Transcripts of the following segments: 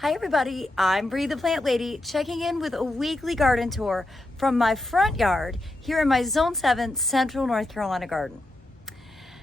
Hi everybody, I'm Bree the Plant Lady, checking in with a weekly garden tour from my front yard here in my Zone 7 Central North Carolina garden.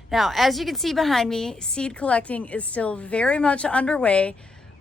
Now, as you can see behind me, seed collecting is still very much underway.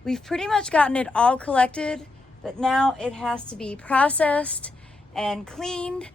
We've pretty much gotten it all collected, but now it has to be processed and cleaned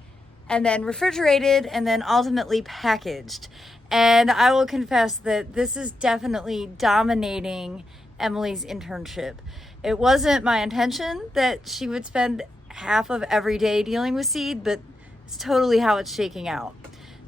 and then refrigerated and then ultimately packaged. And I will confess that this is definitely dominating Emily's internship. It wasn't my intention that she would spend half of every day dealing with seed, but it's totally how it's shaking out.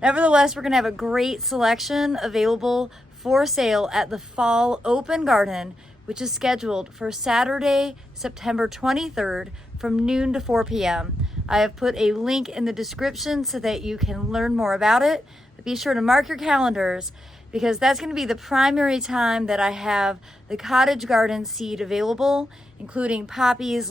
Nevertheless, we're gonna have a great selection available for sale at the Fall Open Garden, which is scheduled for Saturday, September 23rd from noon to 4 p.m. I have put a link in the description so that you can learn more about it, but be sure to mark your calendars because that's going to be the primary time that I have the cottage garden seed available, including poppies,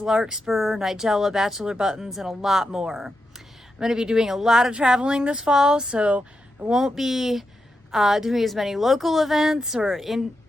larkspur, nigella, bachelor buttons, and a lot more. I'm going to be doing a lot of traveling this fall, so I won't be doing as many local events or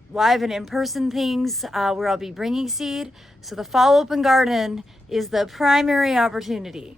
live and in-person things where I'll be bringing seed. So the Fall Open Garden is the primary opportunity.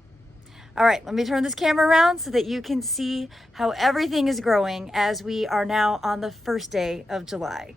All right, let me turn this camera around so that you can see how everything is growing as we are now on the first day of July.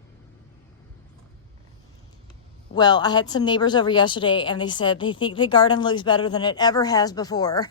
Well, I had some neighbors over yesterday and they said they think the garden looks better than it ever has before.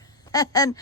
And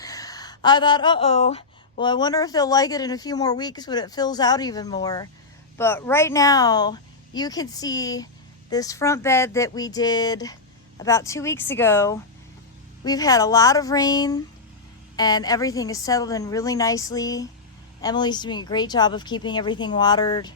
I thought, uh-oh, well, I wonder if they'll like it in a few more weeks when it fills out even more. But right now, you can see this front bed that we did about 2 weeks ago. We've had a lot of rain and everything is settled in really nicely. Emily's doing a great job of keeping everything watered.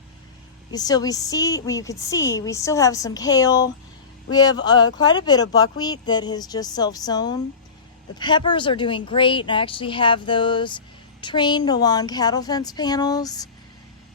You could see, we still have some kale. We have quite a bit of buckwheat that has just self-sown. The peppers are doing great, and I actually have those trained along cattle fence panels.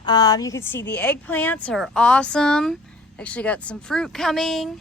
You can see the eggplants are awesome. Actually got some fruit coming.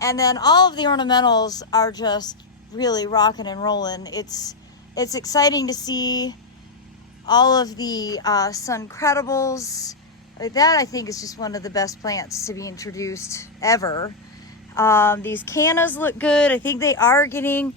And then all of the ornamentals are just really rocking and rolling. It's exciting to see all of the sun credibles. Like that, I think, is just one of the best plants to be introduced ever. These cannas look good. I think they are getting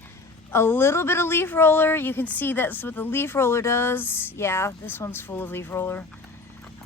a little bit of leaf roller. You can see that's what the leaf roller does. Yeah, this one's full of leaf roller.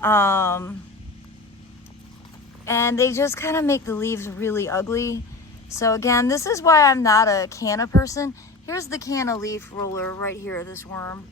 And they just kind of make the leaves really ugly. So again, this is why I'm not a canna person. Here's the canna leaf roller right here, this worm.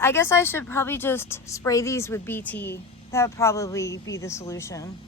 I guess I should probably just spray these with BT. That would probably be the solution.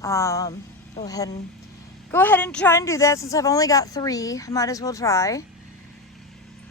Go ahead and try and do that since I've only got 3. I might as well try.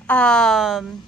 I'm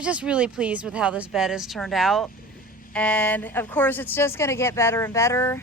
just really pleased with how this bed has turned out. And of course, it's just gonna get better and better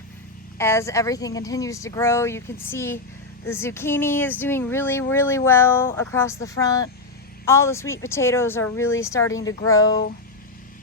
as everything continues to grow. You can see the zucchini is doing really, really well across the front. All the sweet potatoes are really starting to grow.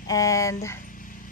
And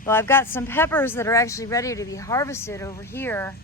well, I've got some peppers that are actually ready to be harvested over here.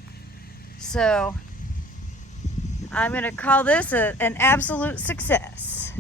So I'm gonna call this an absolute success.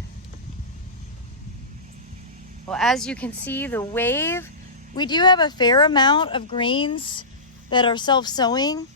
Well, as you can see, the wave, we do have a fair amount of greens that are self-sowing,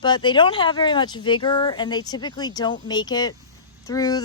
but they don't have very much vigor and they typically don't make it through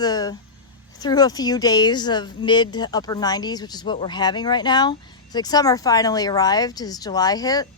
a few days of mid to upper 90s, which is what we're having right now. It's like summer finally arrived as July hit.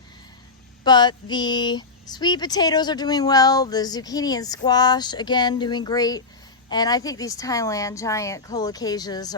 But the sweet potatoes are doing well. The zucchini and squash, again, doing great. And I think these Thailand giant colocacias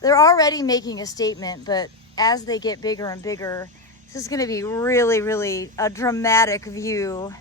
they're already making a statement, but as they get bigger and bigger, this is gonna be really, really a dramatic view.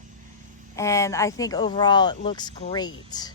And I think overall it looks great.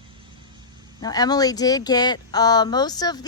Now Emily did get most of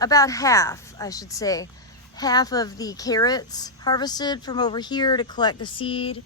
about half, I should say, half of the carrots harvested from over here to collect the seed.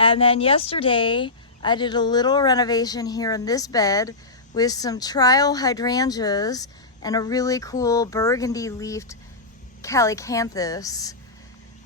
And then yesterday, I did a little renovation here in this bed with some trial hydrangeas and a really cool burgundy leafed calycanthus.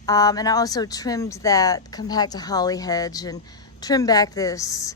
And I also trimmed that compacta holly hedge and trimmed back this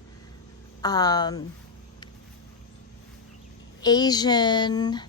Asian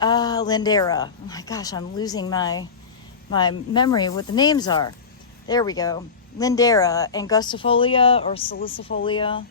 Lindera. Oh my gosh, I'm losing my memory of what the names are. There we go. lindera, angustifolia or salicifolia.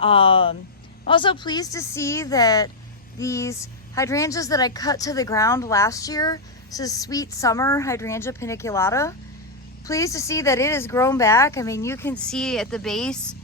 Also pleased to see that these hydrangeas that I cut to the ground last year, this is Sweet Summer Hydrangea paniculata. Pleased to see that it has grown back. I mean, you can see at the base,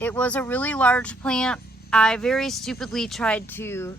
it was a really large plant. I very stupidly tried to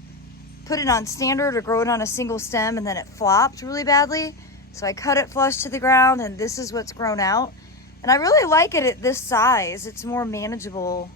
put it on standard or grow it on a single stem, and then it flopped really badly. So I cut it flush to the ground, and this is what's grown out. And I really like it at this size. It's more manageable.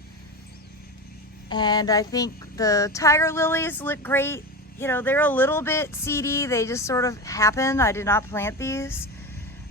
And I think the tiger lilies look great. You know, they're a little bit seedy. They just sort of happen. I did not plant these,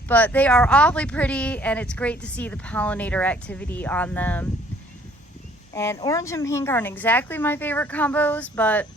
but they are awfully pretty, and it's great to see the pollinator activity on them. And orange and pink aren't exactly my favorite combos, but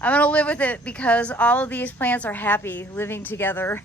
I'm gonna live with it because all of these plants are happy living together.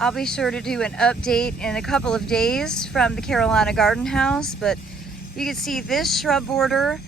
I'll be sure to do an update in a couple of days from the Carolina Garden House, but you can see this shrub border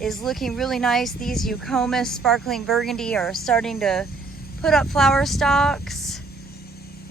is looking really nice. These Eucomis sparkling burgundy are starting to put up flower stalks,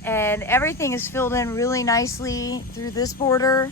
and everything is filled in really nicely through this border.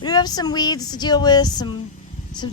We do have some weeds to deal with, some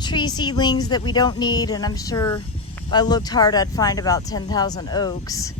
tree seedlings that we don't need, and I'm sure if I looked hard I'd find about 10,000 oaks.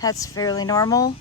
That's fairly normal.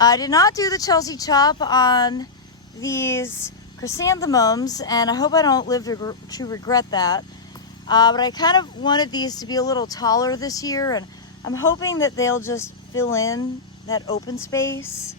I did not do the Chelsea chop on these chrysanthemums, and I hope I don't live to regret that. But I kind of wanted these to be a little taller this year, and I'm hoping that they'll just fill in that open space.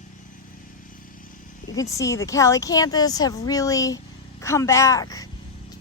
You can see the calycanthus have really come back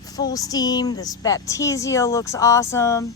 full steam. This baptisia looks awesome.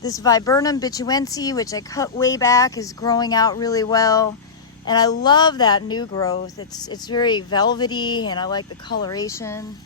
This viburnum bituense, which I cut way back, is growing out really well. And I love that new growth. It's very velvety, and I like the coloration.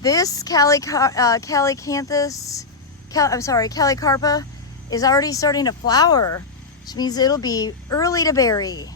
This Calicarpa is already starting to flower, which means it'll be early to berry.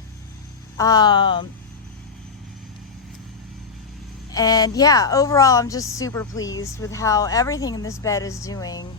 And yeah, overall, I'm just super pleased with how everything in this bed is doing.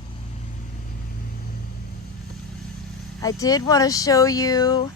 I did want to show you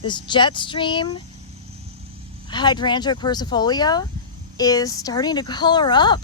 this Jetstream Hydrangea quercifolia is starting to color up,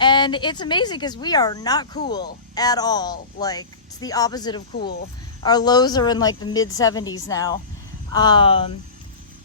and it's amazing because we are not cool at all. Like, it's the opposite of cool. Our lows are in like the mid 70s now.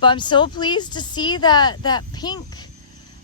But I'm so pleased to see that pink.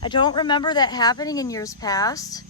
I don't remember that happening in years past.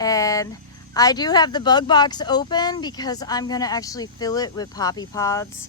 And I do have the bug box open because I'm gonna actually fill it with poppy pods.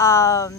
I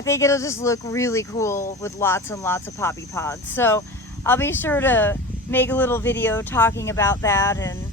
think it'll just look really cool with lots and lots of poppy pods. So I'll be sure to make a little video talking about that, and,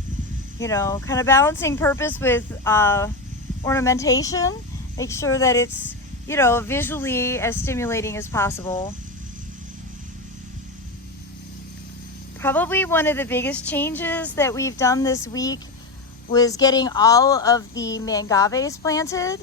you know, kind of balancing purpose with ornamentation. Make sure that it's, you know, visually as stimulating as possible. Probably one of the biggest changes that we've done this week was getting all of the mangaves planted,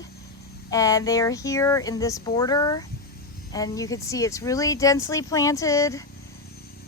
and they are here in this border, and you can see it's really densely planted.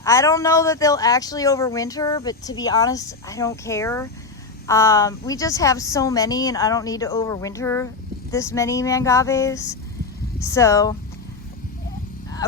I don't know that they'll actually overwinter, but to be honest, I don't care. We just have so many, and I don't need to overwinter this many mangaves. So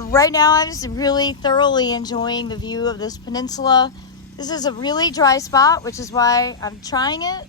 right now I'm just really thoroughly enjoying the view of this peninsula. This is a really dry spot, which is why I'm trying it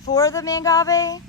for the mangave.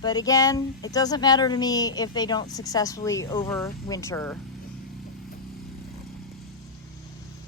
But again, it doesn't matter to me if they don't successfully overwinter.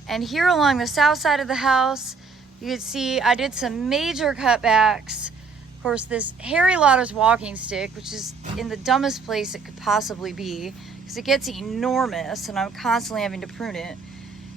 And here along the south side of the house, you can see I did some major cutbacks. Of course, this Harry Lauder's walking stick, which is in the dumbest place it could possibly be, because it gets enormous and I'm constantly having to prune it.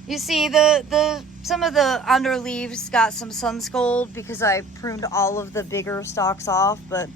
You see some of the under leaves got some sun scald because I pruned all of the bigger stalks off, but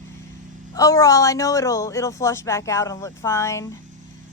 overall I know it'll flush back out and look fine.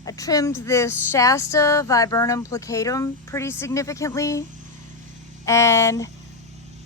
I trimmed this Shasta Viburnum plicatum pretty significantly, and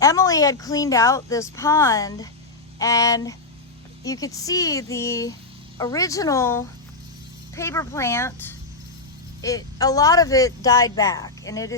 Emily had cleaned out this pond, and you could see the original paper plant, a lot of it died back, and it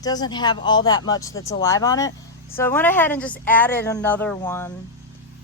doesn't have all that much that's alive on it. So I went ahead and just added another one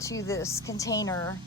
to this container,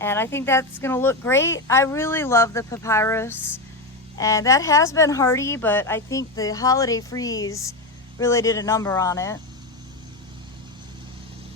And I think that's gonna look great. I really love the papyrus, and that has been hardy, but I think the holiday freeze really did a number on it.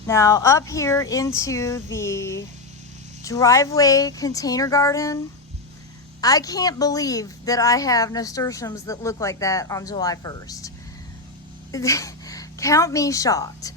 Now up here into the driveway container garden, I can't believe that I have nasturtiums that look like that on July 1st. Count me shocked.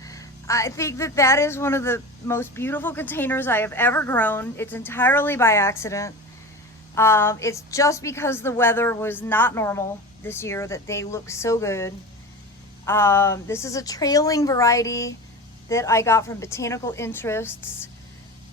I think that that is one of the most beautiful containers I have ever grown. It's entirely by accident. It's just because the weather was not normal this year that they look so good. This is a trailing variety that I got from Botanical Interests.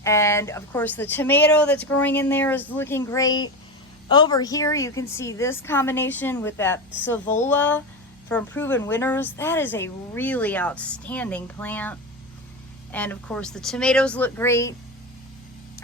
And of course the tomato that's growing in there is looking great. Over here you can see this combination with that Savola from Proven Winners. That is a really outstanding plant. And of course the tomatoes look great.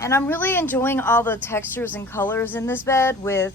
And I'm really enjoying all the textures and colors in this bed with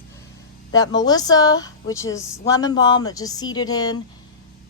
that Melissa, which is lemon balm that just seeded in,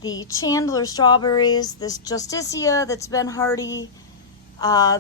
the Chandler strawberries, this Justicia that's been hardy,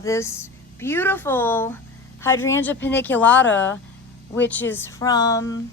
this beautiful Hydrangea paniculata, which is from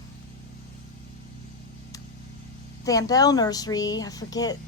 Van Bell Nursery. I forget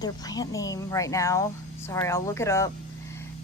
their plant name right now. Sorry, I'll look it up.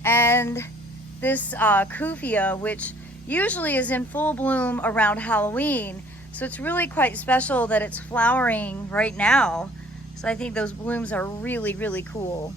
And this Kufia, which usually is in full bloom around Halloween. So it's really quite special that it's flowering right now. So I think those blooms are really, really cool.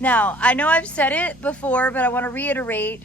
Now, I know I've said it before, but I want to reiterate.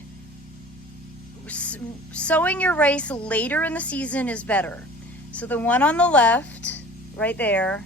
Sowing your rice later in the season is better. So the one on the left, right there,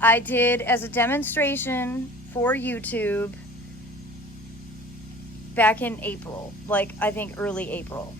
I did as a demonstration for YouTube back in April, like I think early April.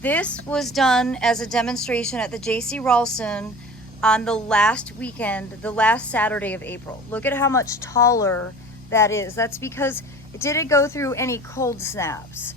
This was done as a demonstration at the J.C. Ralston on the last weekend, the last Saturday of April. Look at how much taller that is. That's because it didn't go through any cold snaps.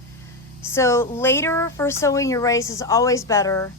So later for sowing your rice is always better.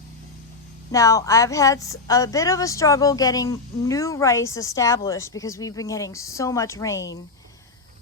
Now, I've had a bit of a struggle getting new rice established because we've been getting so much rain.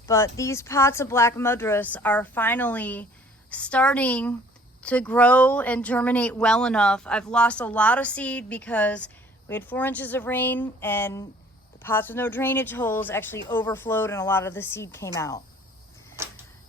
But these pots of black madras are finally starting to grow and germinate well enough. I've lost a lot of seed because we had 4 inches of rain and the pots with no drainage holes actually overflowed and a lot of the seed came out.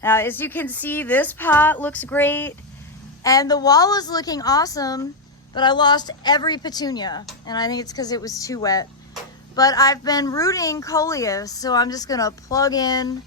Now, as you can see, this pot looks great and the wall is looking awesome, but I lost every petunia and I think it's because it was too wet. But I've been rooting coleus, so I'm just gonna plug in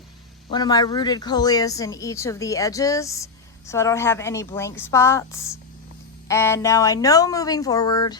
one of my rooted coleus in each of the edges so I don't have any blank spots. And now I know moving forward,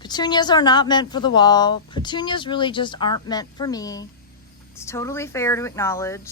petunias are not meant for the wall. Petunias really just aren't meant for me. It's totally fair to acknowledge.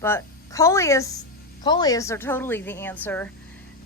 But coleus are totally the answer.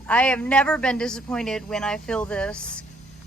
I have never been disappointed when I fill this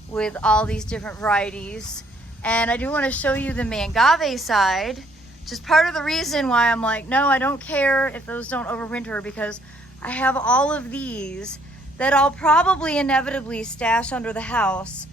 with all these different varieties. And I do want to show you the mangave side, which is part of the reason why I'm like, no, I don't care if those don't overwinter, because I have all of these that I'll probably inevitably stash under the house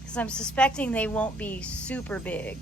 because I'm suspecting they won't be super big.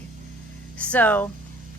So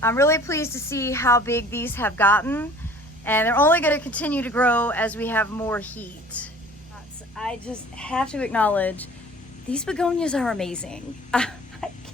I'm really pleased to see how big these have gotten, and they're only going to continue to grow as we have more heat. I just have to acknowledge, these begonias are amazing. I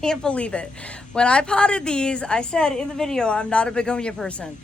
can't believe it. When I potted these, I said in the video, I'm not a begonia person.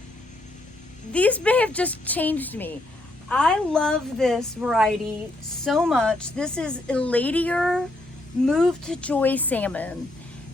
These may have just changed me. I love this variety so much. This is Eladier Move to Joy Salmon.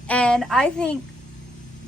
And I think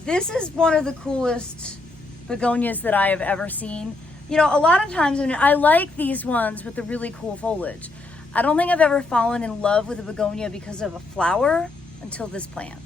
this is one of the coolest begonias that I have ever seen. You know, a lot of times when I like these ones with the really cool foliage. I don't think I've ever fallen in love with a begonia because of a flower until this plant.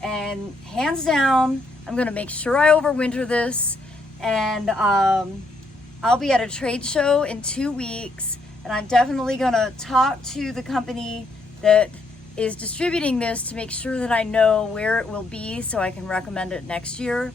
And hands down, I'm gonna make sure I overwinter this, and I'll be at a trade show in 2 weeks, and I'm definitely gonna talk to the company that is distributing this to make sure that I know where it will be so I can recommend it next year.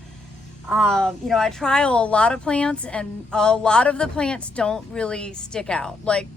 You know, I trial a lot of plants, and a lot of the plants don't really stick out. Like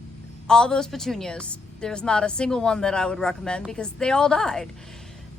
all those petunias, there's not a single one that I would recommend because they all died.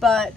But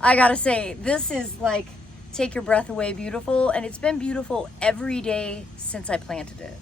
I gotta say, this is like take your breath away beautiful, and it's been beautiful every day since I planted it.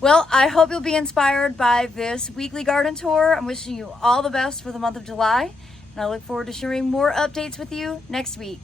Well, I hope you'll be inspired by this weekly garden tour. I'm wishing you all the best for the month of July, and I look forward to sharing more updates with you next week.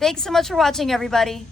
Thanks so much for watching, everybody.